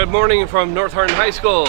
Good morning from North Hardin High School.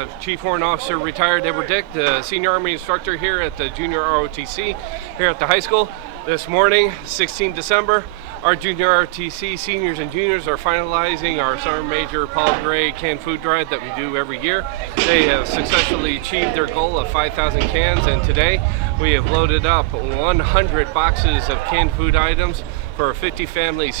Chief Warrant Officer retired Edward Dick, the senior Army instructor here at the junior ROTC here at the high school. This morning, 16 December, our junior ROTC seniors and juniors are finalizing our Sergeant Major Paul Gray canned food drive that we do every year. They have successfully achieved their goal of 5,000 cans, and today we have loaded up 100 boxes of canned food items for 50 families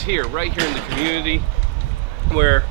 here, right here in the community, where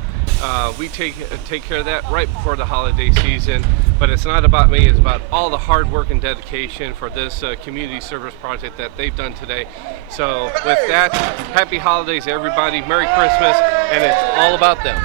we take care of that right before the holiday season. But it's not about me, it's about all the hard work and dedication for this community service project that they've done today. So with that, happy holidays everybody, Merry Christmas, and it's all about them.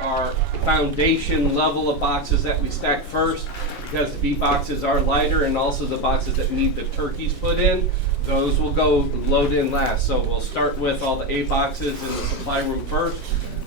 Our foundation level of boxes that we stack first, because the B boxes are lighter, and also the boxes that need the turkeys put in, those will go load in last. So we'll start with all the A boxes in the supply room first,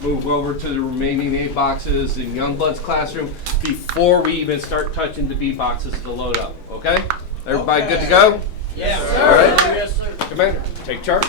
move over to the remaining A boxes in Youngblood's classroom before we even start touching the B boxes to load up. Okay? Everybody good to go? Yes, sir. All right. Yes, sir. Commander, take charge.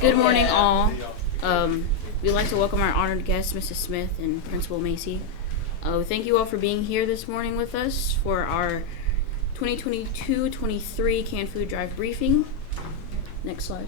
Good morning, all. We'd like to welcome our honored guests, Mrs. Smith and Principal Macy. Thank you all for being here this morning with us for our 2022-23 canned food drive briefing. Next slide.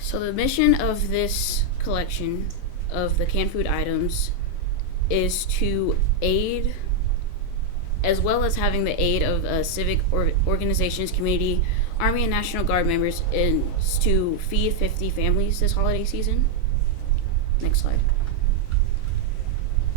So the mission of this collection of the canned food items is to aid, as well as having the aid of civic organizations, community, Army and National Guard members, is to feed 50 families this holiday season. Next slide.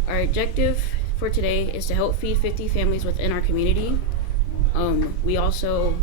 Our objective for today is to help feed 50 families within our community. We also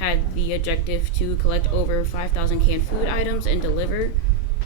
had the objective to collect over 5,000 canned food items and deliver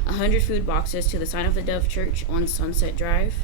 100 food boxes to the Sign of the Dove Church on Sunset Drive.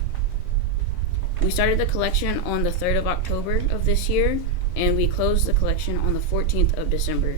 We started the collection on the 3rd of October of this year, and we closed the collection on the 14th of December.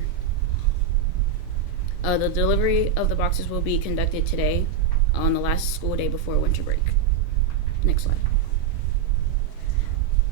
The delivery of the boxes will be conducted today on the last school day before winter break. Next slide.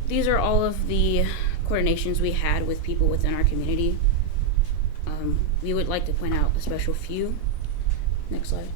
These are all of the coordinations we had with people within our community. We would like to point out a special few. Next slide.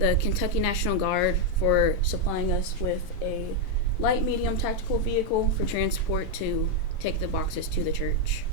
The Kentucky National Guard for supplying us with a light medium tactical vehicle for transport to take the boxes to the church.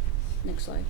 Next slide.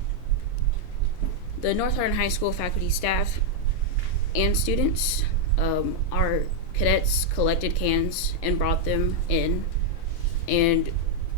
The North Hardin High School faculty, staff, and students, our cadets collected cans and brought them in, and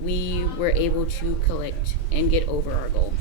we were able to collect and get over our goal.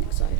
Next slide.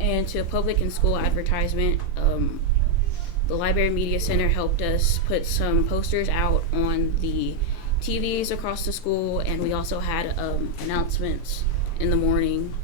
And to a public and school advertisement, the Library Media Center helped us put some posters out on the TVs across the school, and we also had announcements in the morning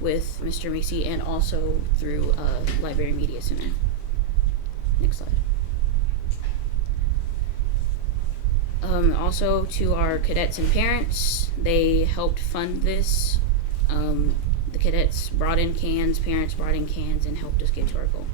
with Mr. Macy and also through Library Media Center. Next slide. Also to our cadets and parents, they helped fund this. The cadets brought in cans, parents brought in cans, and helped us get to our goal.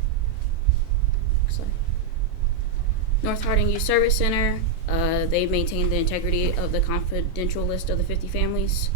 Next slide. North Hardin Youth Service Center, they maintain the integrity of the confidential list of the 50 families,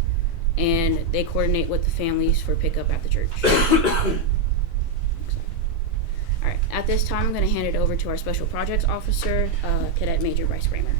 and they coordinate with the families for pickup at the church. All right, at this time, I'm going to hand it over to our Special Projects Officer, Cadet Major Bryce Kramer.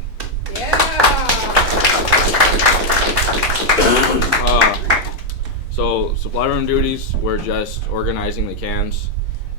So supply room duties, we're just organizing the cans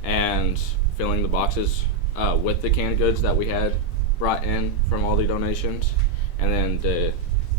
and filling the boxes with the canned goods that we had brought in from all the donations, and then to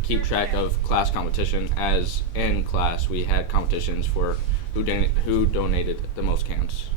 keep track of class competition, as in class we had competitions for who donated the most cans.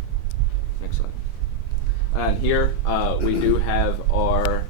Next slide. And here we do have our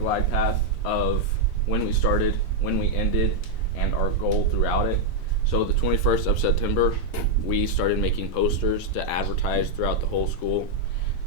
glide path of when we started, when we ended, and our goal throughout it. So the 21st of September, we started making posters to advertise throughout the whole school,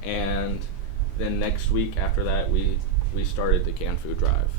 and then next week after that, we started the canned food drive.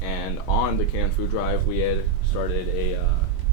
And on the canned food drive, we had started a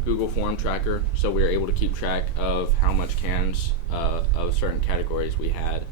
Google Form tracker, so we were able to keep track of how much cans of certain categories we had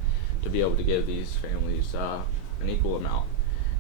to be able to give these families an equal amount.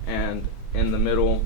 And in the middle,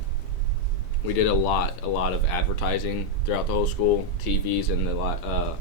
we did a lot of advertising throughout the whole school. TVs in the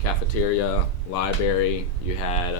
cafeteria, library. You had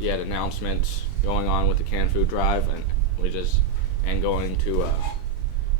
announcements going on with the canned food drive, and going to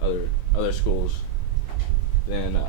other schools. Then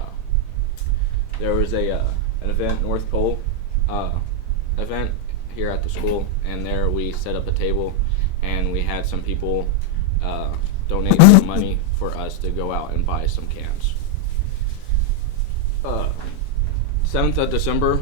there was an event, North Pole event here at the school, and there we set up a table, and we had some people donate some money for us to go out and buy some cans. 7th of December,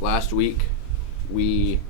last week, we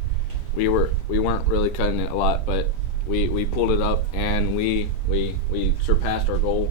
weren't really cutting it a lot, but we pulled it up, and we surpassed our goal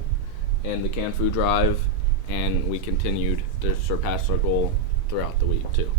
in the canned food drive, and we continued to surpass our goal throughout the week too.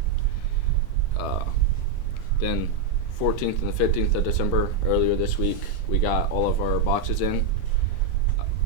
Then 14th and the 15th of December, earlier this week, we got all of our boxes in,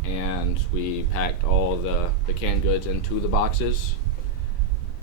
and we packed all the canned goods into the boxes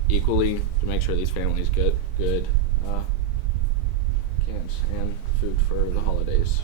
equally to make sure these families get good cans and food for the holidays.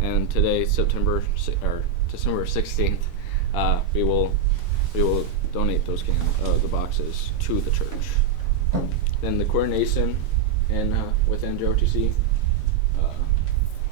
And today, December 16th, we will donate those cans, the boxes, to the church. Then the coordination within JROTC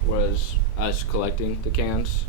was us collecting the cans,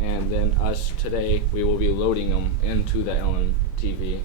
and then us today, we will be loading them into the LMTV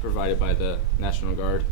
provided by the National Guard.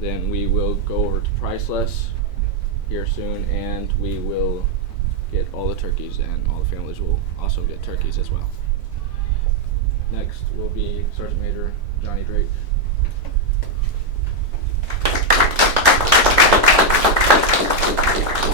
Then we will go over to Priceless here soon, and we will get all the turkeys, and all the families will also get turkeys as well. Next will be Sergeant Major Johnny Drake.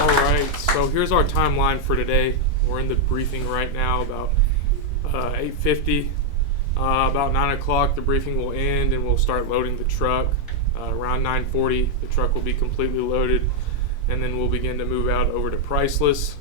All right, so here's our timeline for today. We're in the briefing right now, about 8:50. About 9 o'clock, the briefing will end, and we'll start loading the truck. Around 9:40, the truck will be completely loaded, and then we'll begin to move out over to Priceless.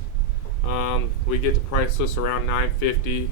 We get to Priceless around 9:50.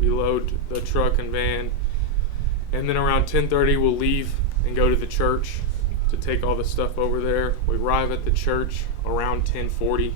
We load the truck and van, and then around 10:30, we'll leave and go to the church to take all the stuff over there. We arrive at the church around 10:40.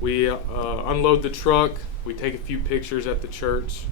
We unload the truck. We take a few pictures at the church.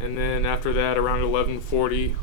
And then after that, around 11:40,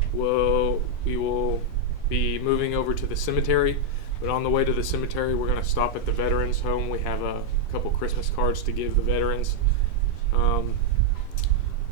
we will be moving over to the cemetery. But on the way to the cemetery, we're going to stop at the Veterans Home. We have a couple Christmas cards to give the veterans.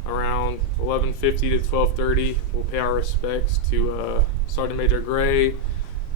Around 11:50 to 12:30, we'll pay our respects to Sergeant Major Gray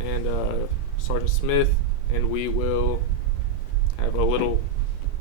and Sergeant Smith, and we will have a little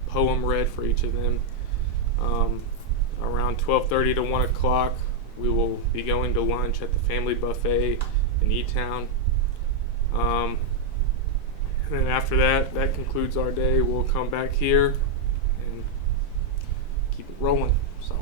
poem read for each of them. Around 12:30 to 1 o'clock, we will be going to lunch at the family buffet in E-Town. And then after that concludes our day. We'll come back here and keep it rolling. So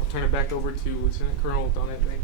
I'll turn it back over to Lieutenant Colonel Donette. Thank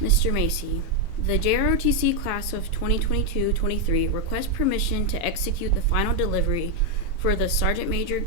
you. Mr. Macy, the JROTC class of 2022-23 requests permission to execute the final delivery for the Sergeant Major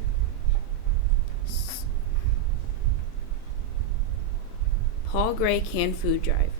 Paul Gray canned food drive.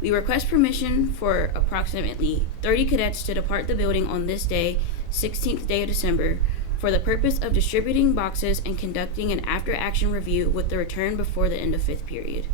We request permission for approximately 30 cadets to depart the building on this day, 16th day of December, for the purpose of distributing boxes and conducting an after-action review with the return before the end of 5th period.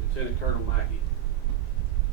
Lieutenant Colonel Mackey,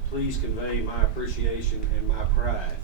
please convey my appreciation and my pride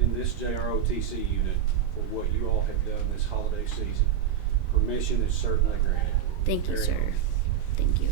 in this JROTC unit for what you all have done this holiday season. Permission is certainly granted. Thank you, sir. Thank you.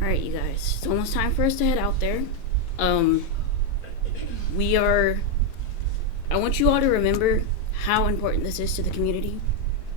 All right, you guys, it's almost time for us to head out there. I want you all to remember how important this is to the community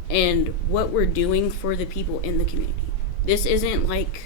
and what we're doing for the people in the community. This isn't like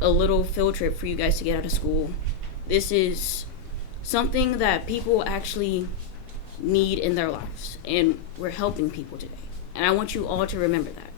a little field trip for you guys to get out of school. This is something that people actually need in their lives, and we're helping people today. And I want you all to remember that.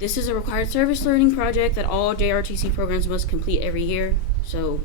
This is a required service learning project that all JROTC programs must complete every year. So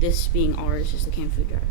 this being ours is the canned food drive.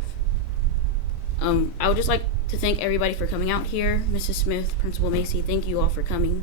I would just like to thank everybody for coming out here. Mrs. Smith, Principal Macy, thank you all for coming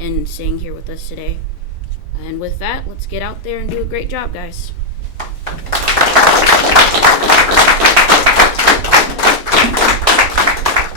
and staying here with us today. And with that, let's get out there and do a great job, guys.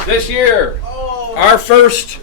This year, our first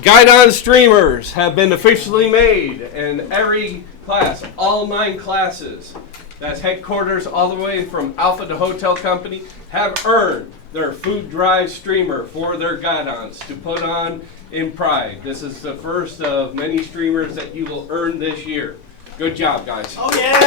Guide-On streamers have been officially made in every class, all 9 classes. That's headquarters all the way from Alpha to Hotel Company have earned their food drive streamer for their Guide-Ons to put on in pride. This is the first of many streamers that you will earn this year. Good job, guys. Oh yeah!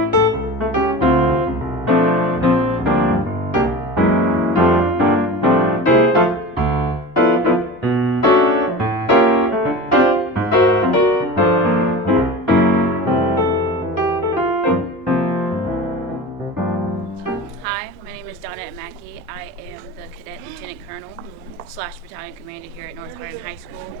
I am the Cadet Lieutenant Colonel / Battalion Commander here at North Hardin High School.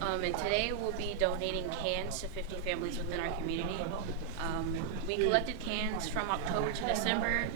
And today we'll be donating cans to 50 families within our community. We collected cans from October to December,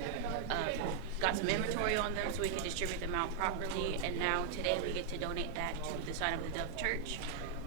got some inventory on them so we could distribute them out properly, and now today we get to donate that to the side of the Dove Church,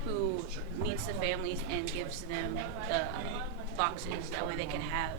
who meets the families and gives them the boxes. That way they can have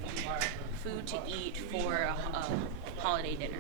food to eat for a holiday dinner.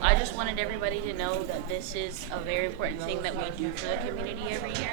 I just wanted everybody to know that this is a very important thing that we do for the community every year.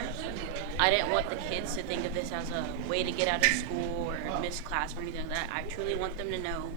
I didn't want the kids to think of this as a way to get out of school or miss class or anything like that. I truly want them to know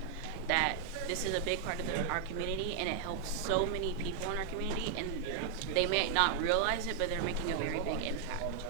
that this is a big part of our community, and it helps so many people in our community, and they may not realize it, but they're making a very big impact.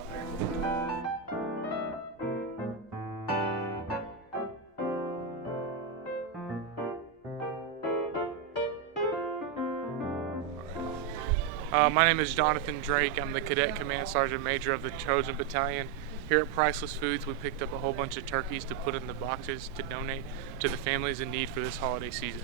My name is Jonathan Drake. I'm the Cadet Command Sergeant Major of the Chosen Battalion. Here at Priceless Foods, we picked up a whole bunch of turkeys to put in the boxes to donate to the families in need for this holiday season.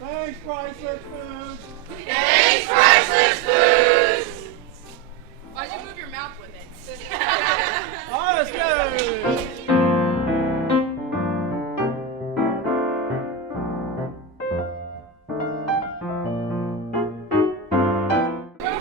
Thanks, Priceless Foods! Thanks, Priceless Foods! Why'd you move your mouth with it? Oh, let's go!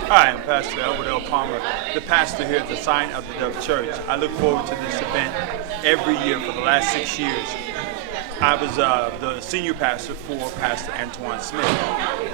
Hi, I'm Pastor Elwood L. Palmer, the pastor here at the site of the Dove Church. I look forward to this event every year for the last 6 years. I was the senior pastor for Pastor Antoine Smith,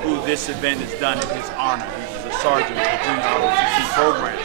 who this event is done in his honor. He was a sergeant with the Junior ROTC program.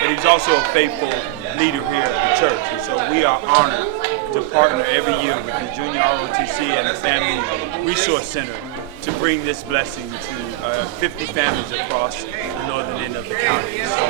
But he's also a faithful leader here at the church. And so we are honored to partner every year with the Junior ROTC and the Family Resource Center to bring this blessing to 50 families across the northern end of the county. So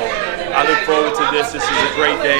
I look forward to this. This is a great day.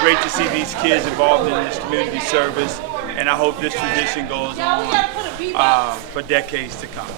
Great to see these kids involved in this community service. And I hope this tradition goes on for decades to come.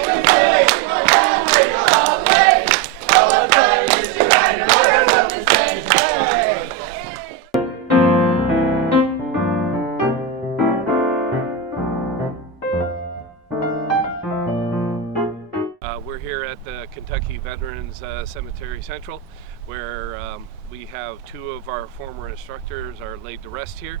here at the Kentucky Veterans Cemetery Central, where we have two of our former instructors are laid to rest here,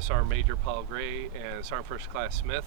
Sergeant Major Paul Gray and Sergeant First Class Smith.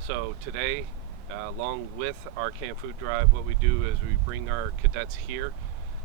So today, along with our canned food drive, what we do is we bring our cadets here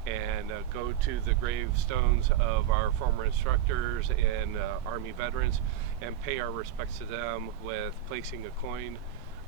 and go to the gravestones of our former instructors and Army veterans and pay our respects to them with placing a coin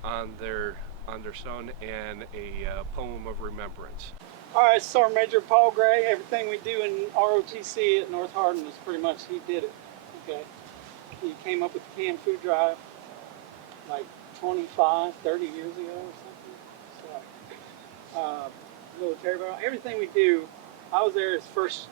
on their stone and a poem of remembrance. All right, Sergeant Major Paul Gray. Everything we do in ROTC at North Hardin is pretty much he did it. Okay, he came up with the canned food drive like 25, 30 years ago or something. So, military, but everything we do, I was there his first.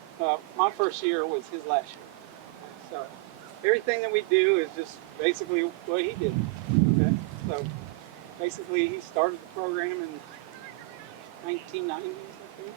My first year was his last year. So everything that we do is just basically what he did. Okay, so basically he started the program in 1990s, I think,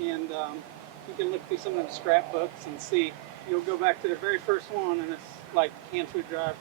and you can look through some of the scrapbooks and see. You'll go back to the very first one, and it's like canned food drive,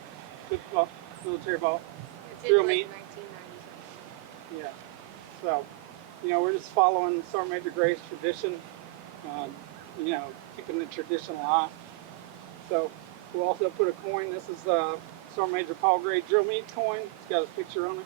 football, military ball, drill meet. 1990s. Yeah. So, we're just following Sergeant Major Gray's tradition, keeping the tradition alive. So we'll also put a coin. This is Sergeant Major Paul Gray drill meet coin. It's got a picture on it.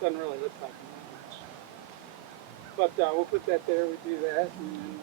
Doesn't really look like him that much. But we'll put that there. We do that. And then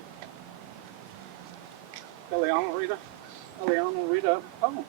Eliana will read a poem.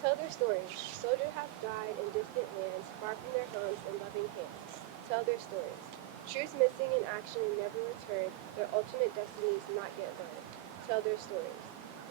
Tell their stories. Soldiers have died in distant lands, far from their homes and loving hands. Tell their stories. Troops missing in action and never returned, their ultimate destinies not yet learned. Tell their stories.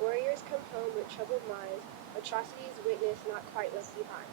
Warriors come home with troubled minds, atrocities witnessed not quite left behind.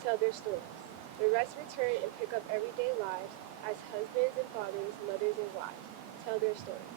Tell their stories. The rest return and pick up everyday lives as husbands and fathers, mothers and wives. Tell their stories.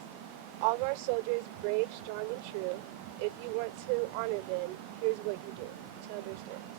All of our soldiers, brave, strong, and true. If you want to honor them, here's what you do. Tell their stories.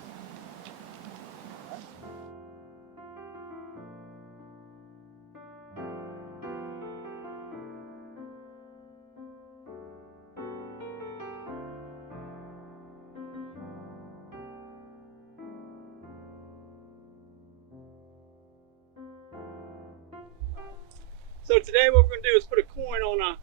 So today what we're going to do is put a coin on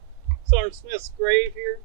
Sergeant Smith's grave here.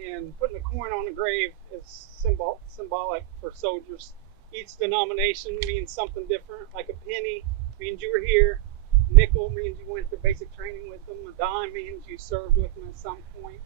And putting a coin on the grave is symbolic for soldiers. Each denomination means something different. Like a penny means you were here. Nickel means you went to basic training with them. A dime means you served with them at some point.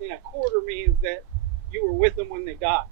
And a quarter means that you were with them when they died.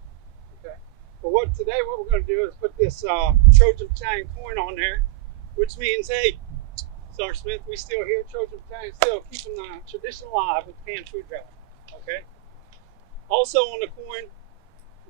Okay. But today what we're going to do is put this Trojan Battalion coin on there, which means, hey, Sergeant Smith, we still here. Trojan Battalion still keeping the tradition alive with canned food drive. Okay. Also on the coin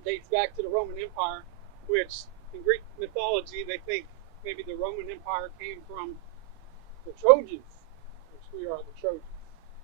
dates back to the Roman Empire, which in Greek mythology they think maybe the Roman Empire came from the Trojans, which we are the Trojans.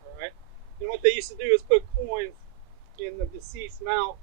All right. And what they used to do is put coins in the deceased's mouth,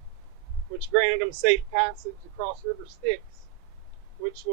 which granted them safe passage across River Styx, which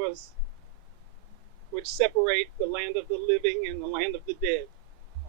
separate the land of the living and the land of the dead.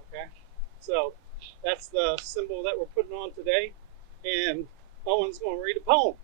Okay. So that's the symbol that we're putting on today. And Owen's going to read a poem.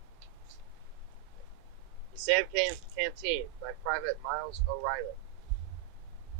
The Sam Canteen by Private Miles O'Reilly.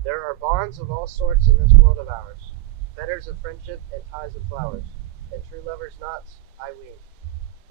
There are bonds of all sorts in this world of ours, fetters of friendship and ties of flowers, and true lovers' knots, I ween.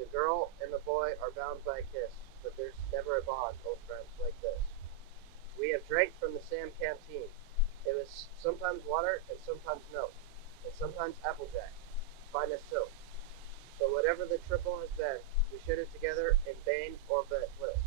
The girl and the boy are bound by a kiss, but there's never a bond, old friends, like this. We have drank from the Sam Canteen. It was sometimes water and sometimes milk, and sometimes applejack, fine as silk. But whatever the triple has been, we shared it together in bane or bliss.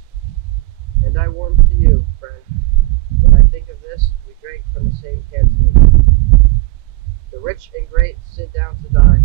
And I warm to you, friend, when I think of this, we drank from the same canteen. The rich and great sit down to dine.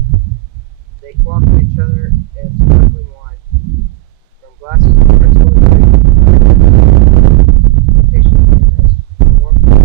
They quaff to each other and sparkling wine, from glasses of crystal and green. Patience in this, the warmth of the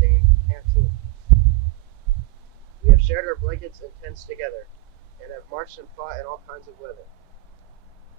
same canteen. We have shared our blankets and tents together, and have marched and fought in all kinds of weather.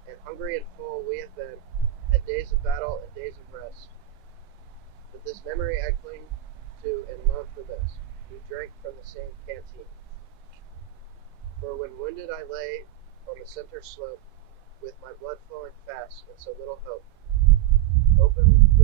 And hungry and full we have been, had days of battle and days of rest. But this memory I cling to and love the best. We drank from the same canteen. For when wounded I lay on the center slope, with my blood flowing fast and so little hope,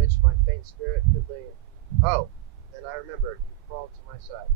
which my faint spirit could lean. Oh, and I remembered, you crawled to my side.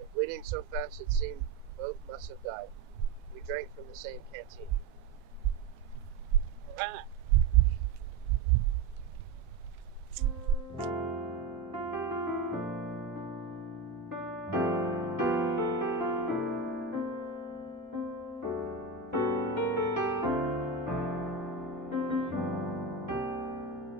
And bleeding so fast it seemed both must have died. We drank from the same canteen. All right.